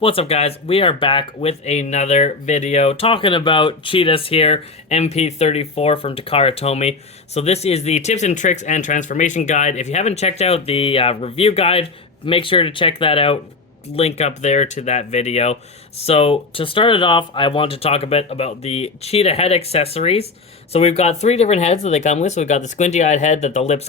What's up, guys? We are back with another video talking about Cheetus here, MP-34 from Takara Tomy. So this is the tips and tricks and transformation guide. If you haven't checked out the review guide, make sure to check that out. Link up there to that video. So to start it off, I want to talk a bit about the cheetah head accessories. So we've got three different heads that they come with. So we've got the squinty-eyed head that the lips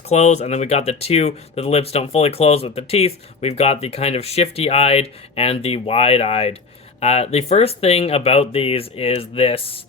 close, and then we've got the two that the lips don't fully close with the teeth. We've got the kind of shifty-eyed and the wide-eyed. The first thing about these is this.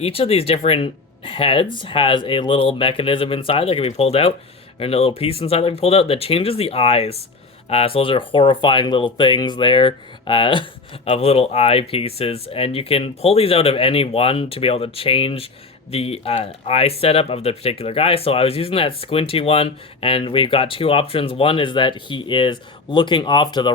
Each of these different heads has a little mechanism inside that can be pulled out, or a little piece inside that can be pulled out that changes the eyes. So those are horrifying little things there of little eye pieces. And you can pull these out of any one to be able to change the eye setup of the particular guy. So I was using that squinty one, and we've got two options. One is that he is looking off to the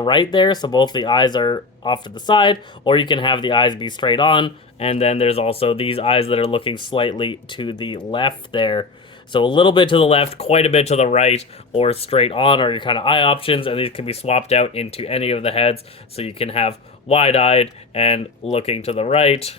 right there, so both the eyes are off to the side, or you can have the eyes be straight on. And then there's also these eyes that are looking slightly to the left there. So a little bit to the left, quite a bit to the right, or straight on are your kind of eye options, and these can be swapped out into any of the heads. So you can have wide-eyed and looking to the right.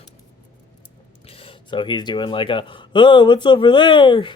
So he's doing like a, oh, what's over there?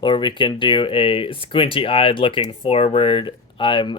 Or we can do a squinty-eyed looking forward, I'm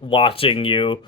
watching you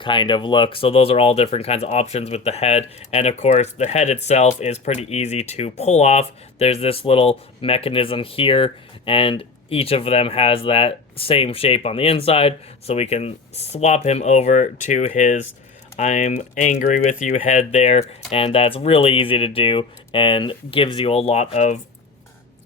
kind of look. So those are all different kinds of options with the head. And of course, the head itself is pretty easy to pull off. There's this little mechanism here, and each of them has that same shape on the inside. So we can swap him over to his I'm angry with you head there, and that's really easy to do and gives you a lot of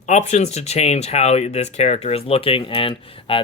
options to change how this character is looking and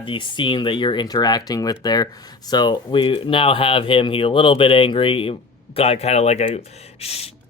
the scene that you're interacting with there. So we now have him, he's a little bit angry, got kind of like a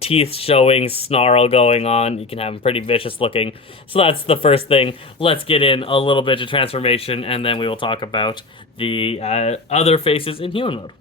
teeth showing snarl going on. You can have him pretty vicious looking. So that's the first thing. Let's get in a little bit to transformation, and then we will talk about the other faces in human mode.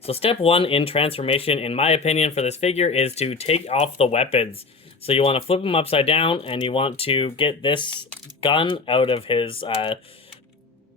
So step one in transformation, in my opinion, for this figure is to take off the weapons. So you want to flip him upside down, and you want to get this gun out of his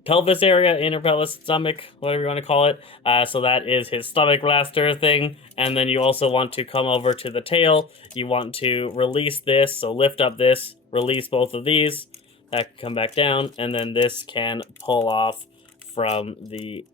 pelvis area, inner pelvis, stomach, whatever you want to call it. So that is his stomach blaster thing. And then you also want to come over to the tail. You want to release this, so lift up this, release both of these. That can come back down, and then this can pull off from the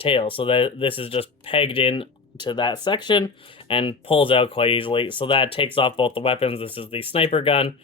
tail. So that this is just pegged in to that section and pulls out quite easily. So that takes off both the weapons. This is the sniper gun.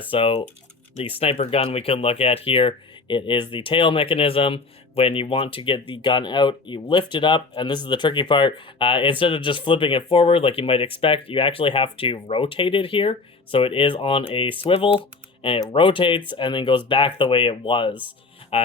So the sniper gun we can look at here, it is the tail mechanism. When you want to get the gun out, you lift it up, and this is the tricky part. Instead of just flipping it forward like you might expect, you actually have to rotate it here. So it is on a swivel, and it rotates and then goes back the way it was.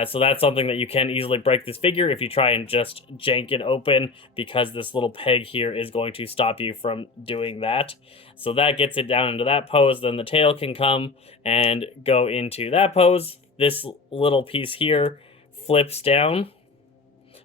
So that's something that you can easily break this figure if you try and just jank it open, because this little peg here is going to stop you from doing that. So that gets it down into that pose. Then the tail can come and go into that pose. This little piece here flips down.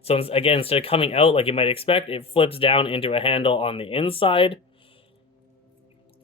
So again, instead of coming out like you might expect, it flips down into a handle on the inside.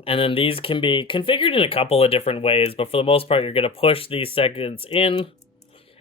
And then these can be configured in a couple of different ways, but for the most part, you're going to push these segments in,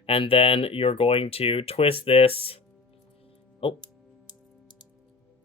and then you're going to twist this,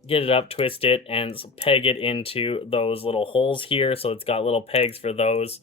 get it up, twist it, and peg it into those little holes here. So it's got little pegs for those,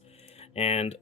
and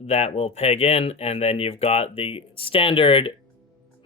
that will peg in, and then you've got the standard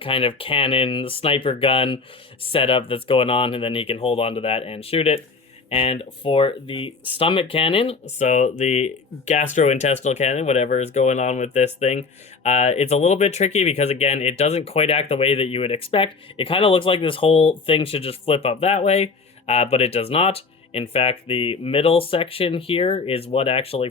kind of cannon sniper gun setup that's going on, and then he can hold on to that and shoot it. And for the stomach cannon, so the gastrointestinal cannon, whatever is going on with this thing, it's a little bit tricky because, again, it doesn't quite act the way that you would expect. It kind of looks like this whole thing should just flip up that way, but it does not. In fact, the middle section here is what actually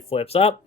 flips up.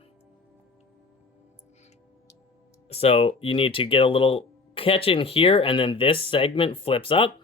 So you need to get a little catch in here, and then this segment flips up.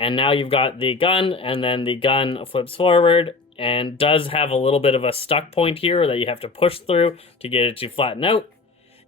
And now you've got the gun, and then the gun flips forward and does have a little bit of a stuck point here that you have to push through to get it to flatten out.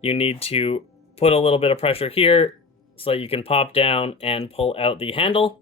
You need to put a little bit of pressure here so you can pop down and pull out the handle.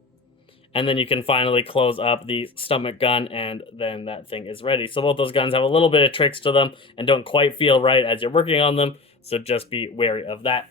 And then you can finally close up the stomach gun, and then that thing is ready. So both those guns have a little bit of tricks to them and don't quite feel right as you're working on them, so just be wary of that.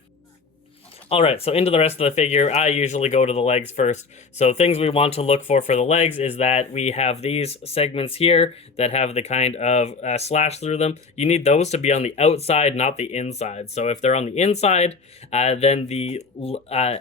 All right, so into the rest of the figure, I usually go to the legs first. So things we want to look for the legs is that we have these segments here that have the kind of slash through them. You need those to be on the outside, not the inside. So if they're on the inside, then the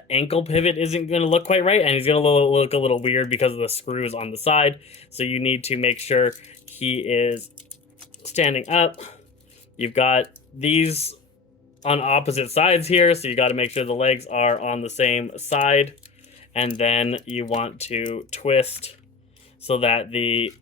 ankle pivot isn't going to look quite right, and he's going to look a little weird because of the screws on the side. So you need to make sure he is standing up. You've got these on opposite sides here, so you got to make sure the legs are on the same side, and then you want to twist so that the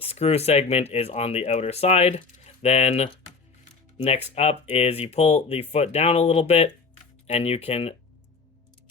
screw segment is on the outer side. Then next up is you pull the foot down a little bit, and you can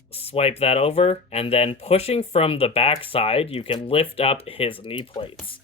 swipe that over, and then pushing from the back side, you can lift up his knee plates.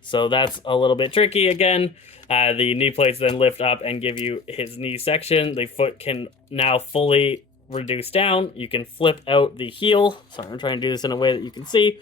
So that's a little bit tricky again. The knee plates then lift up and give you his knee section. The foot can now fully reduce down. You can flip out the heel. Sorry, I'm trying to do this in a way that you can see.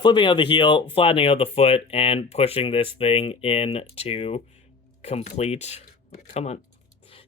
Flipping out the heel, flattening out the foot, and pushing this thing in to complete. Come on.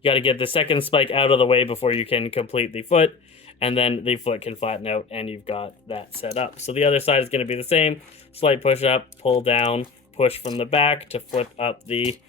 You got to get the second spike out of the way before you can complete the foot. And then the foot can flatten out, and you've got that set up. So the other side is going to be the same. Slight push up, pull down, push from the back to flip up the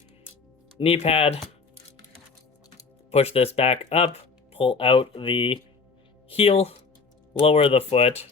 knee pad. Push this back up, pull out the heel, lower the foot,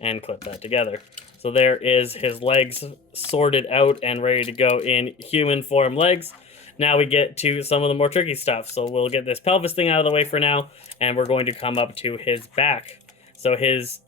and clip that together. So there is his legs sorted out and ready to go in human form legs. Now we get to some of the more tricky stuff. So we'll get this pelvis thing out of the way for now, and we're going to come up to his back. So his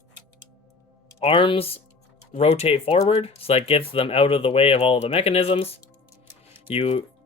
arms rotate forward, so that gets them out of the way of all of the mechanisms.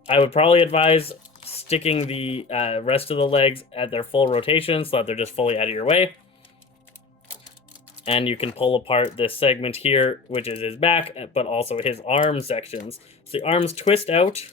I would probably advise sticking the rest of the legs at their full rotation so that they're just fully out of your way. And you can pull apart this segment here, which is his back, but also his arm sections. So the arms twist out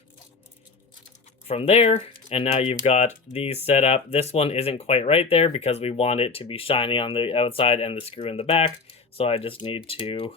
from there, and now you've got these set up. This one isn't quite right there because we want it to be shiny on the outside and the screw in the back. So I just need to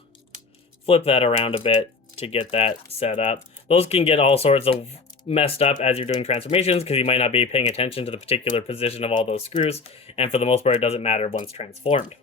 flip that around a bit to get that set up. Those can get all sorts of messed up as you're doing transformations because you might not be paying attention to the particular position of all those screws, and for the most part it doesn't matter once transformed.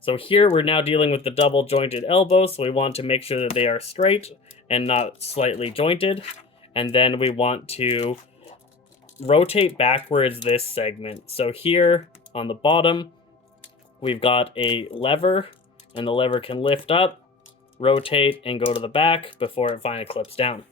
So here we're now dealing with the double jointed elbows, so we want to make sure that they are straight and not slightly jointed. And then we want to rotate backwards this segment. So here on the bottom, we've got a lever, and the lever can lift up, rotate, and go to the back before it finally clips down.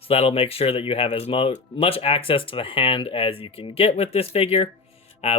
So that'll make sure that you have as much access to the hand as you can get with this figure,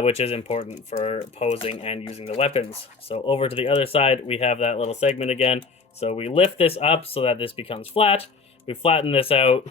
which is important for posing and using the weapons. So over to the other side, we have that little segment again. So we lift this up so that this becomes flat. We flatten this out,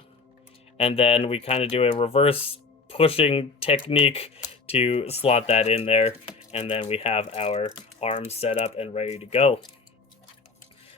and then we kind of do a reverse pushing technique to slot that in there, and then we have our arms set up and ready to go.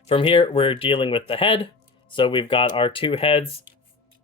From here, we're dealing with the head. So we've got our two heads.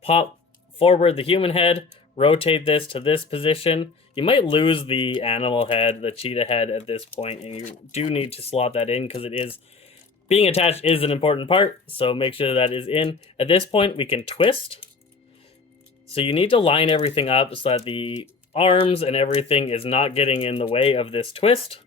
Pop forward the human head, rotate this to this position. You might lose the animal head, the cheetah head at this point, and you do need to slot that in because it is being attached is an important part, so make sure that is in. At this point, we can twist. So you need to line everything up so that the arms and everything is not getting in the way of this twist.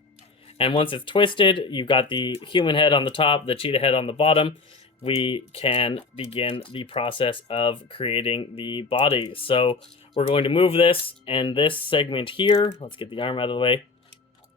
And once it's twisted, you've got the human head on the top, the cheetah head on the bottom. We can begin the process of creating the body. So we're going to move this, and this segment here, let's get the arm out of the way.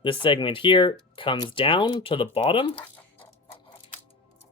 This segment here comes down to the bottom.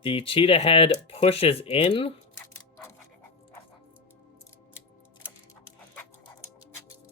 The cheetah head pushes in.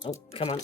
Oh, come on.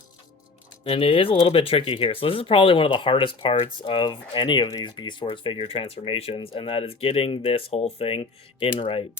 And it is a little bit tricky here. So this is probably one of the hardest parts of any of these Beast Wars figure transformations, and that is getting this whole thing in right.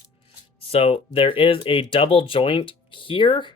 So there is a double joint here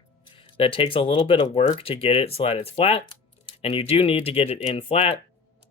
that takes a little bit of work to get it so that it's flat, and you do need to get it in flat.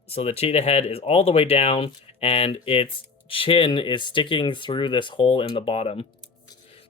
So the cheetah head is all the way down, and its chin is sticking through this hole in the bottom.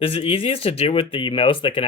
This is easiest to do with the mouth that can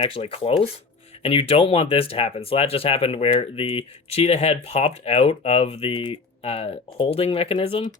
actually close, and you don't want this to happen. So that just happened where the cheetah head popped out of the holding mechanism,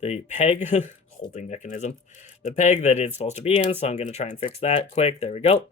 the peg holding mechanism, the peg that it's supposed to be in. So I'm going to try and fix that quick. There we go.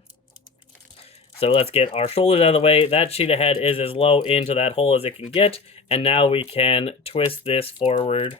So let's get our shoulders out of the way. That cheetah head is as low into that hole as it can get. And now we can twist this forward.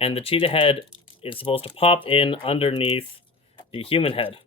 And the cheetah head is supposed to pop in underneath the human head.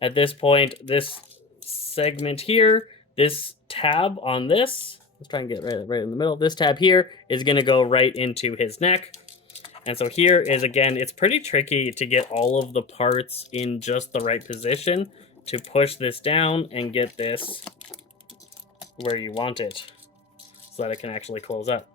At this point, this segment here, this tab on this, let's try and get right in the middle. This tab here is going to go right into his neck. And so here is, again, it's pretty tricky to get all of the parts in just the right position to push this down and get this where you want it so that it can actually close up.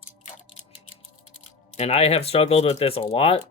And I have struggled with this a lot,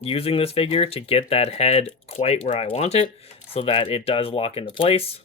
using this figure to get that head quite where I want it so that it does lock into place.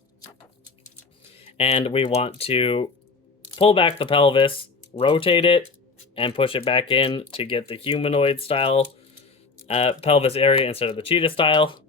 And we want to pull back the pelvis, rotate it, and push it back in to get the humanoid style pelvis area instead of the cheetah style.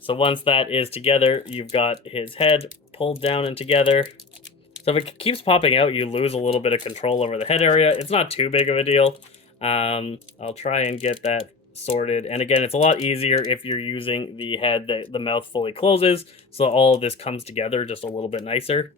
So once that is together, you've got his head pulled down and together. So if it keeps popping out, you lose a little bit of control over the head area. It's not too big of a deal. I'll try and get that sorted. And again, it's a lot easier if you're using the head that the mouth fully closes, so all of this comes together just a little bit nicer.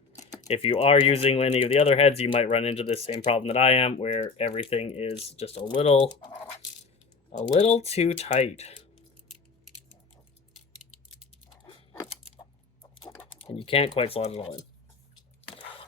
If you are using any of the other heads, you might run into this same problem that I am, where everything is just a little too tight. And you can't quite slot it all in.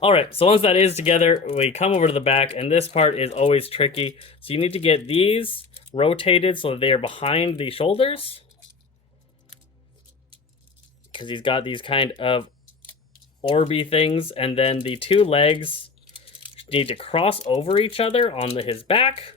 Alright, so once that is together, we come over to the back, and this part is always tricky. So you need to get these rotated so they are behind the shoulders, because he's got these kind of orby things, and then the two legs need to cross over each other on his back.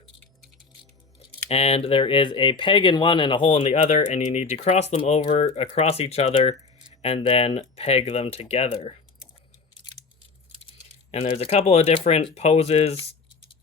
And there is a peg in one and a hole in the other, and you need to cross them over across each other and then peg them together. And there's a couple of different poses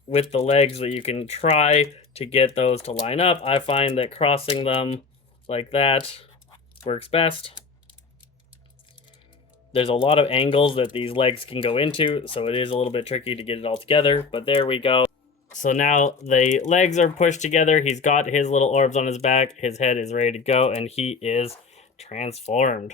with the legs that you can try to get those to line up. I find that crossing them like that works best. There's a lot of angles that these legs can go into, so it is a little bit tricky to get it all together, but there we go. So now the legs are pushed together. He's got his little orbs on his back. His head is ready to go, and he is transformed.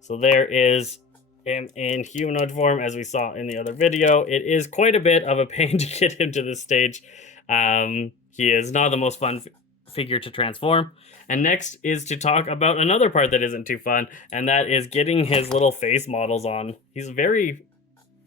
So there is him in humanoid form, as we saw in the other video. It is quite a bit of a pain to get him to this stage. He is not the most fun figure to transform. And next is to talk about another part that isn't too fun, and that is getting his little face models on. He's very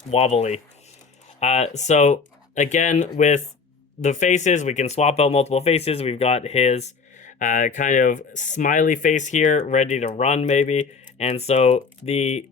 wobbly. So again, with the faces, we can swap out multiple faces. We've got his kind of smiley face here, ready to run maybe. And so the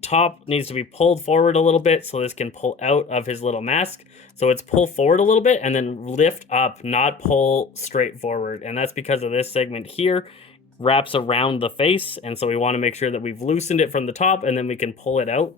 top needs to be pulled forward a little bit so this can pull out of his little mask. So it's pull forward a little bit and then lift up, not pull straight forward. And that's because of this segment here wraps around the face. And so we want to make sure that we've loosened it from the top, and then we can pull it out.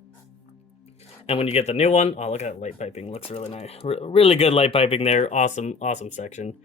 And when you get the new one, oh, look at that light piping. Looks really nice. Really good light piping there. Awesome, awesome section.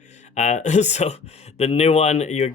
So the new one, you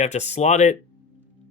have to slot it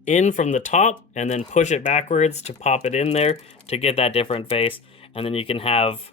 in from the top and then push it backwards to pop it in there to get that different face. And then you can have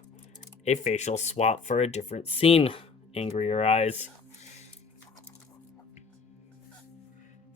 a facial swap for a different scene. Angrier eyes.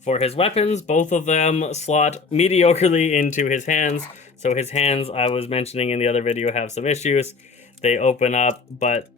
For his weapons, both of them slot mediocrely into his hands. So his hands, I was mentioning in the other video, have some issues. They open up, but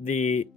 the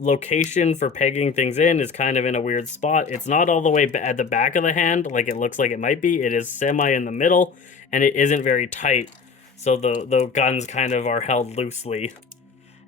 location for pegging things in is kind of in a weird spot. It's not all the way at the back of the hand like it looks like it might be. It is semi in the middle, and it isn't very tight. So the guns kind of are held loosely.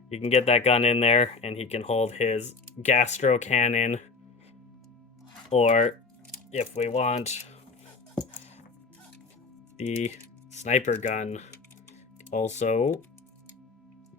You can get that gun in there, and he can hold his gastro cannon. Or, if we want, the sniper gun also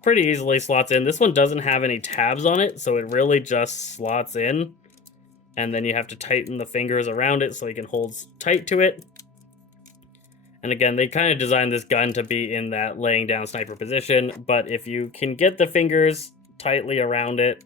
pretty easily slots in. This one doesn't have any tabs on it, so it really just slots in. And then you have to tighten the fingers around it so he can hold tight to it. And again, they kind of designed this gun to be in that laying down sniper position, but if you can get the fingers tightly around it,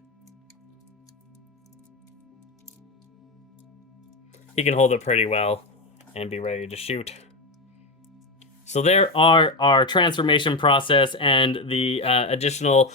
he can hold it pretty well and be ready to shoot. So there are our transformation process and the additional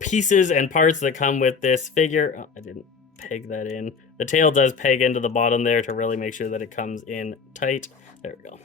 pieces and parts that come with this figure. Oh, I didn't peg that in. The tail does peg into the bottom there to really make sure that it comes in tight. There we go.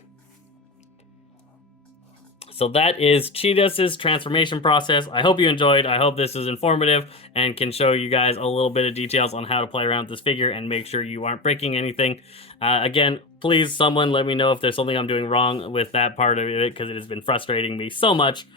So that is Cheetus' transformation process. I hope you enjoyed. I hope this is informative and can show you guys a little bit of details on how to play around with this figure and make sure you aren't breaking anything. Again, please, someone let me know if there's something I'm doing wrong with that part of it, because it has been frustrating me so much.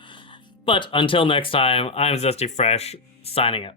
But until next time, I'm Zesty Phresh, signing out.